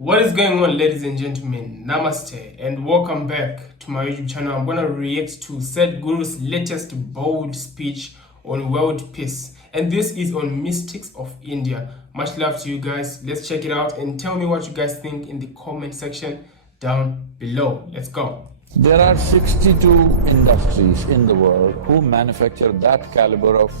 What is going on, ladies and gentlemen? Namaste and welcome back to my YouTube channel. I'm gonna react to Sadhguru's latest bold speech on world peace, and this is on mystics of India. Much love to you guys. Let's check it out and tell me what you guys think in the comment section down below. Let's go. There are 62 industries in the world who manufacture that caliber of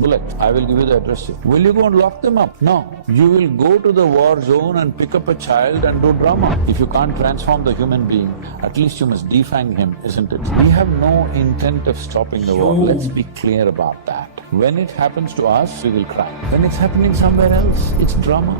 bullet. I will give you the address. Will you go and lock them up? No. You will go to the war zone and pick up a child and do drama. If you can't transform the human being, at least you must defang him, isn't it? We have no intent of stopping the war. Let's be clear about that. When it happens to us, we will cry. When it's happening somewhere else, it's drama.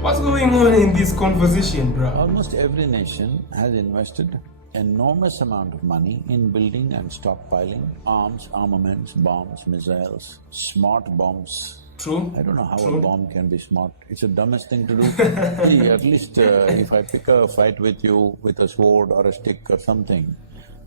What's going on in this conversation, bro? Almost every nation has invested enormous amount of money in building and stockpiling arms, armaments, bombs, missiles, smart bombs. True. I don't know how True. a bomb can be smart. It's the dumbest thing to do. See, at least if I pick a fight with you with a sword or a stick or something,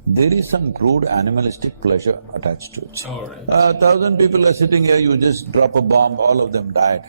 there is some crude animalistic pleasure attached to it. All right. 1,000 people are sitting here, you just drop a bomb, all of them died.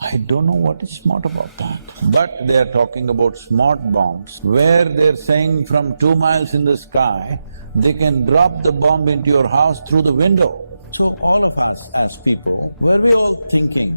I don't know what is smart about that. But they are talking about smart bombs, where they're saying from 2 miles in the sky, they can drop the bomb into your house through the window. So all of us as people, were we all thinking,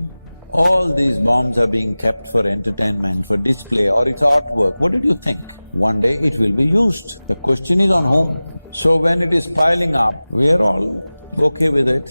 all these bombs are being kept for entertainment, for display, or it's artwork? What did you think? One day it will be used. The question is on how. So when it is piling up, we're all okay with it.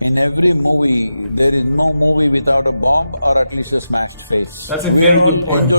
In every movie, there is no movie without a bomb or at least a smashed face. That's a very good point.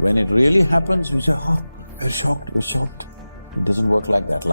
When it really happens, we say, oh, we're shocked. It doesn't work like that.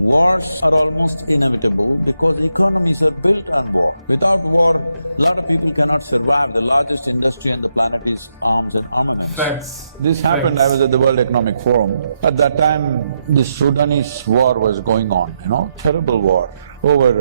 Wars are almost inevitable because economies are built on war. Without war, a lot of people cannot survive. The largest industry on the planet is arms and armaments. Facts. This happened, I was at the World Economic Forum. At that time, the Sudanese war was going on, terrible war. Over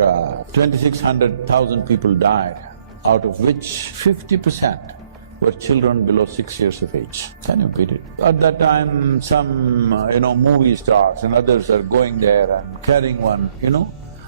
2,600,000 people died, out of which 50% were children below 6 years of age. Can you beat it? At that time, some, movie stars and others are going there and carrying one,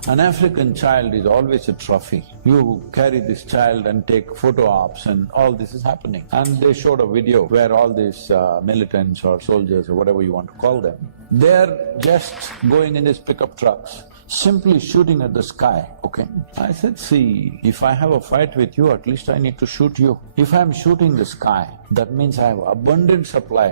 An African child is always a trophy. You carry this child and take photo ops and all this is happening. And they showed a video where all these militants or soldiers or whatever you want to call them, they're just going in these pickup trucks, simply shooting at the sky, okay? I said, see, if I have a fight with you, at least I need to shoot you. If I'm shooting the sky, that means I have abundant supply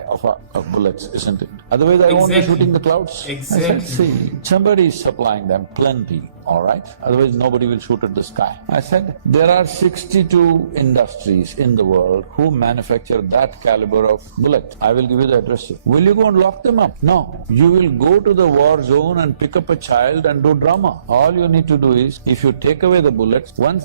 of bullets, isn't it? Otherwise I won't be shooting the clouds. Exactly. I said, see, somebody is supplying them plenty, all right? Otherwise nobody will shoot at the sky. I said, there are 62 industries in the world who manufacture that caliber of bullet. I will give you the address. Will you go and lock them up? No. You will go to the war zone and pick up a child and do drama. All you need to do is, if you take away the bullets, once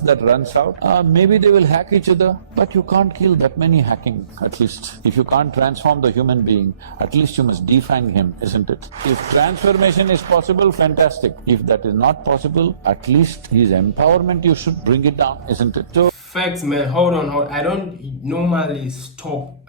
that runs out, maybe they will hack each other, but you can't kill that many hacking, at least. If you can't transform the human being, at least you must defang him, isn't it? If transformation is possible, fantastic. If that is not possible, at least his empowerment, you should bring it down, isn't it? So, Facts, man. Hold on. I don't normally stop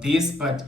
this, but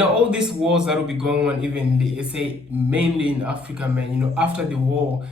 all these wars that will be going on, even say mainly in Africa, man. After the war,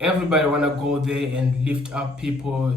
everybody wanna go there and lift up people.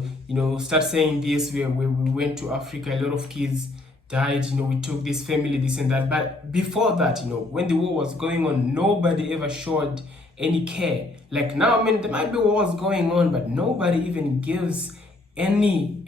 Start saying this. We went to Africa. A lot of kids died. We took this family, this and that. But before that, when the war was going on, nobody ever showed any care. Like now, there might be wars going on, but nobody even gives any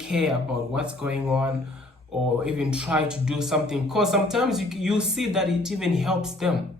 care about what's going on, or even try to do something, because sometimes you see that it even helps them,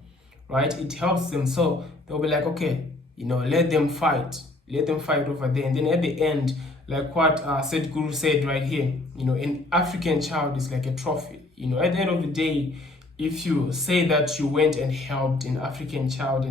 right? It helps them, so they'll be like, okay, let them fight over there, and then at the end, like what Sadhguru said right here, an African child is like a trophy. At the end of the day, if you say that you went and helped an African child,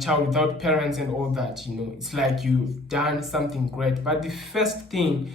child without parents and all that, it's like you've done something great. But the first thing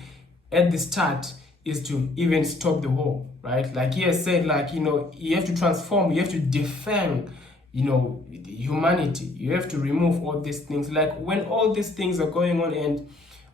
at the start is to even stop the war, right? Like he has said, you have to transform, you have to defang, humanity. You have to remove all these things. Like when all these things are going on and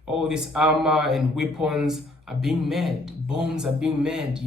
all this armor and weapons are being made, bombs are being made,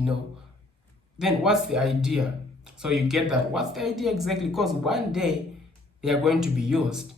then what's the idea? So you get that. What's the idea exactly? Because one day they are going to be used.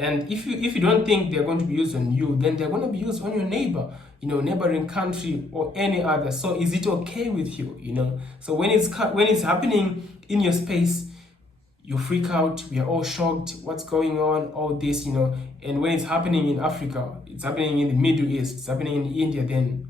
And if you don't think they're going to be used on you, then they're going to be used on your neighbor, neighboring country or any other. So is it okay with you? So when it's happening in your space, you freak out. We are all shocked. What's going on? All this, And when it's happening in Africa, it's happening in the Middle East, it's happening in India, then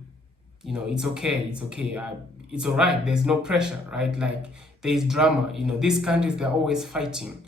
it's okay. It's okay. It's all right. There's no pressure, right? Like there's drama. These countries, they're always fighting.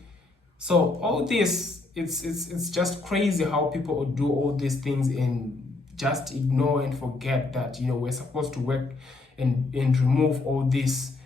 So all this, it's just crazy how people do all these things and just ignore and forget that we're supposed to work and remove all these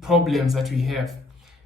problems that we have.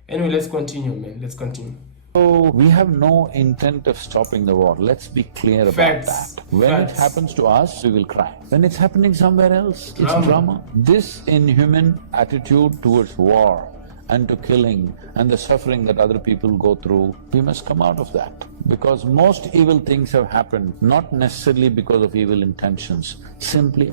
Anyway, let's continue, man. Let's continue. So we have no intent of stopping the war. Let's be clear about Facts. that. When Facts. it happens to us, we will cry. When it's happening somewhere else, Drama. it's drama. This inhuman attitude towards war and to killing and the suffering that other people go through, we must come out of that. Because most evil things have happened not necessarily because of evil intentions, simply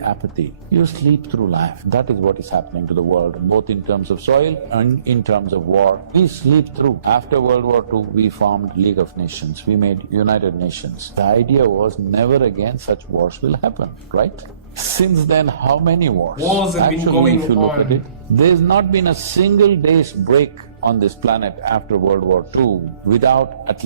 apathy. You sleep through life. That is what is happening to the world, both in terms of soil and in terms of war. We sleep through. After World War II, we formed League of Nations, we made United Nations. The idea was never again such wars will happen, right? Since then, how many wars? Wars have been going if you look on. at it, there's not been a single day's break on this planet after World War II without at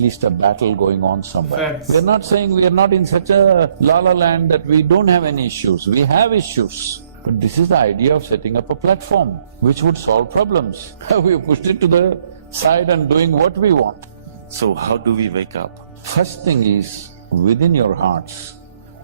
least a battle going on somewhere. Facts. We're not saying we are not in such a la-la land that we don't have any issues. We have issues. But this is the idea of setting up a platform which would solve problems. We pushed it to the side and doing what we want. So how do we wake up? First thing is, within your hearts,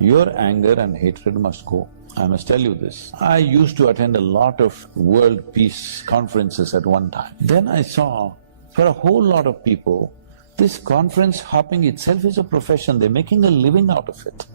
your anger and hatred must go. I must tell you this. I used to attend a lot of world peace conferences at one time. Then I saw, for a whole lot of people, this conference hopping itself is a profession. They're making a living out of it.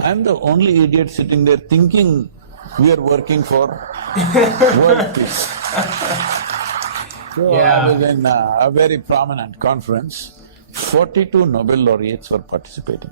I'm the only idiot sitting there thinking we are working for world peace. So Yeah. I was in a very prominent conference. 42 Nobel laureates were participating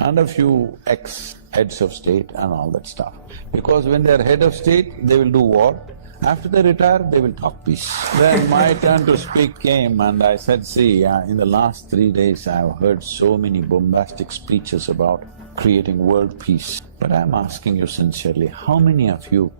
and a few ex-heads of state and all that stuff. Because when they're head of state, they will do war. After they retire, they will talk peace. Then my turn to speak came and I said, see, in the last 3 days I've heard so many bombastic speeches about creating world peace. But I'm asking you sincerely, how many of you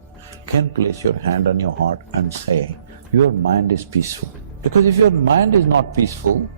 can place your hand on your heart and say, your mind is peaceful? Because if your mind is not peaceful,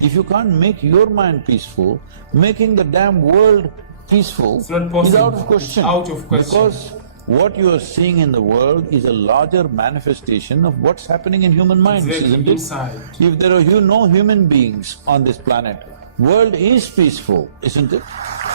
if you can't make your mind peaceful, making the damn world peaceful It's not possible. is out of question. It's out of question. Because what you are seeing in the world is a larger manifestation of what's happening in human minds, Exactly, isn't it? inside. If there are no human beings on this planet, world is peaceful, isn't it?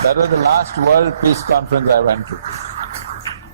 That was the last world peace conference I went to.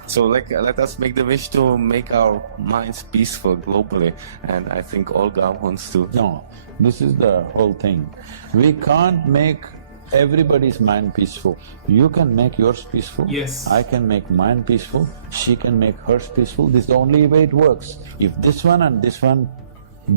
So let us make the wish to make our minds peaceful globally, and I think Olga wants to. No, this is the whole thing. We can't make everybody's mind peaceful. You can make yours peaceful. Yes. I can make mine peaceful. She can make hers peaceful. This is the only way it works. If this one and this one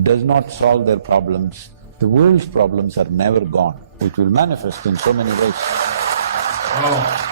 does not solve their problems, the world's problems are never gone. It will manifest in so many ways. Oh.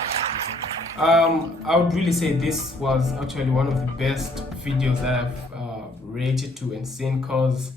I would really say this was actually one of the best videos that I've reacted to and seen, because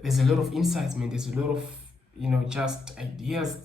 there's a lot of insights, man. There's a lot of, just ideas,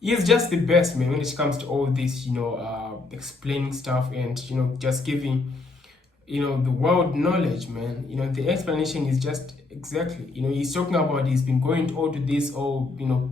he's just the best, man, when it comes to all this, explaining stuff and, just giving, the world knowledge, man. The explanation is just exactly, he's talking about, he's been going all to this,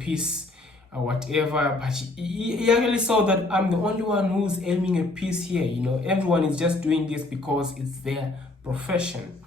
peace, whatever, but he actually saw that I'm the only one who's aiming at peace here. Everyone is just doing this because it's their profession.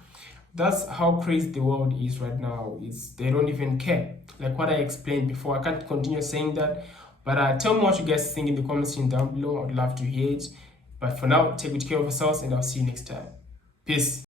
That's how crazy the world is right now. They don't even care. Like what I explained before, I can't continue saying that, but tell me what you guys think in the comments section down below. I'd love to hear it. But for now, take good care of yourselves and I'll see you next time. Peace.